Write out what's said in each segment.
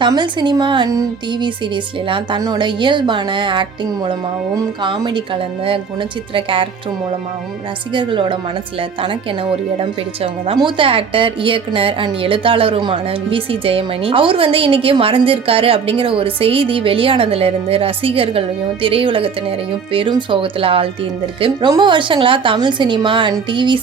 Tamil cinema and TV சீரீஸ்லாம் தன்னோட இயல்பான acting மூலமாகவும் காமெடி கலந்த குணச்சித்திர கேரக்டர் மூலமாகவும் ரசிகர்களோட மனசில் தனக்கென ஒரு இடம் பிடிச்சவங்க தான் மூத்த ஆக்டர், இயக்குனர் அண்ட் எழுத்தாளருமான விசி ஜெயமணி. அவர் இன்னைக்கு மறைஞ்சிருக்காரு அப்படிங்கிற ஒரு செய்தி வெளியானதுலேருந்து ரசிகர்களையும் திரையுலகத்தினரையும் பெரும் சோகத்தில் ஆழ்த்தி இருந்திருக்கு. ரொம்ப வருஷங்களா Tamil cinema and TV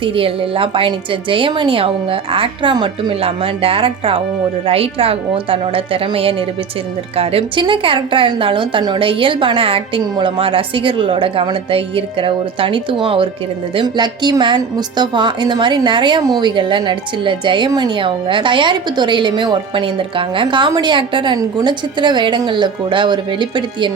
serial எல்லாம் பயணித்த ஜெயமணி அவங்க ஆக்டரா மட்டும் இல்லாமல் டைரக்டராகவும் ஒரு ரைட்டராகவும் தன்னோட திறமையை நிரூபிச்சிருந்திருக்காரு. சின்ன கேரக்டரா இருந்தாலும் தன்னோட இயல்பான ஆக்டிங் மூலமா ரசிகர்களோட கவனத்தை ஈர்க்கிற ஒரு தனித்துவம் அவருக்கு இருந்தது. லக்கி மேன், முஸ்தபா இந்த மாதிரி நிறைய மூவிகள்ல நடிச்சுள்ள ஜெயமணி அவங்க தயாரிப்பு துறையிலுமே ஒர்க் பண்ணியிருந்திருக்காங்க. காமெடி ஆக்டர் அண்ட் குணச்சித்திர வேடங்கள்ல கூட ஒரு வெளிப்படுத்திய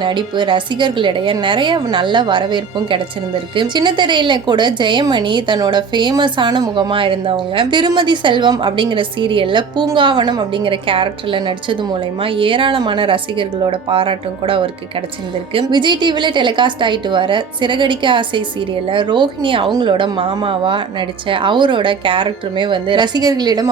நடிப்பு ரசிகர்களிடையே நிறைய நல்ல வரவேற்பும் கிடைச்சிருந்திருக்கு. சின்ன திரையில கூட ஜெயமணி தன்னோட ஃபேமஸான முகமா இருந்தவங்க திருமதி செல்வம் அப்படிங்கிற சீரியல்ல பூங்காவனம் அப்படிங்கிற கேரக்டர்ல நடிச்சது மூலமா ஏராளமான ரசிகர்களோட பாராட்டும் கூட அவருக்கு கிடைச்சிருந்திருக்கு. விஜய் டிவில டெலிகாஸ்ட் ஆயிட்டு வர சிறகடிக்க ஆசை சீரியல்ல ரோஹிணி அவங்களோட மாமாவா நடிச்ச அவரோட கேரக்டருமே ரசிகர்களிடம்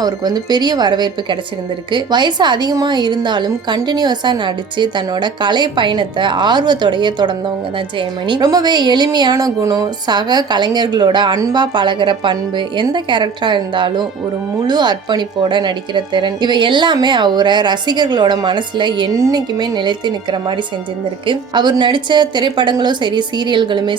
அவருக்கு பெரிய வரவேற்பு கிடைச்சிருந்திருக்கு. வயசு அதிகமா இருந்தாலும் கண்டினியூஸா நடிச்சு தன்னோட கலை பயணத்தை ஆர்வத்தோடைய தொடர்ந்தவங்க தான் ஜெயமணி. ரொம்பவே எளிமையான குணம், சக கலைஞர்களோட அன்பா பழகிற பண்பு, எந்த கேரக்டரா இருந்தாலும் ஒரு முழு அர்ப்பணிப்போட நடிக்கிற திறன், இவை எல்லாமே அவரை ரசிகர்களோட மனசுல என்னைக்குமே நிலைத்து நிக்கிற மாதிரி செஞ்சிருந்திருக்கு. அவர் நடிச்ச திரைப்படங்களும் சரி, சீரியல்களுமே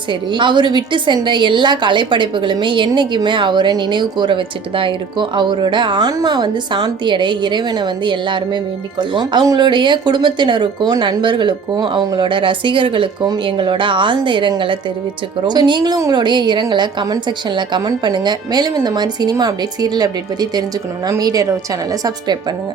சரி, அவர் விட்டு சென்ற எல்லா கலைப்படைப்புகளுமே என்னைக்குமே அவரை நினைவு கூற வச்சுட்டு தான் இருக்கும். அவரோட ஆன்மா சாந்தி அடைய இறைவனை எல்லாருமே வேண்டிக் கொள்வோம். அவங்களுடைய குடும்பத்தினருக்கும் நண்பர்களுக்கும் அவங்களோட ரசிகர்களுக்கும் எங்களோட ஆழ்ந்த இரங்கலை தெரிவிச்சுக்கிறோம். நீங்களும் உங்களுடைய இரங்கலை கமெண்ட் செக்ஷன்ல கமெண்ட் பண்ணுங்க. மேலும் இந்த மாதிரி சினிமா அப்டேட், சீரியல் அப்டேட் பத்தி தெரிஞ்சுக்கணும்னா மீடியா ரோ சேனலை சப்ஸ்கிரைப் பண்ணுங்க.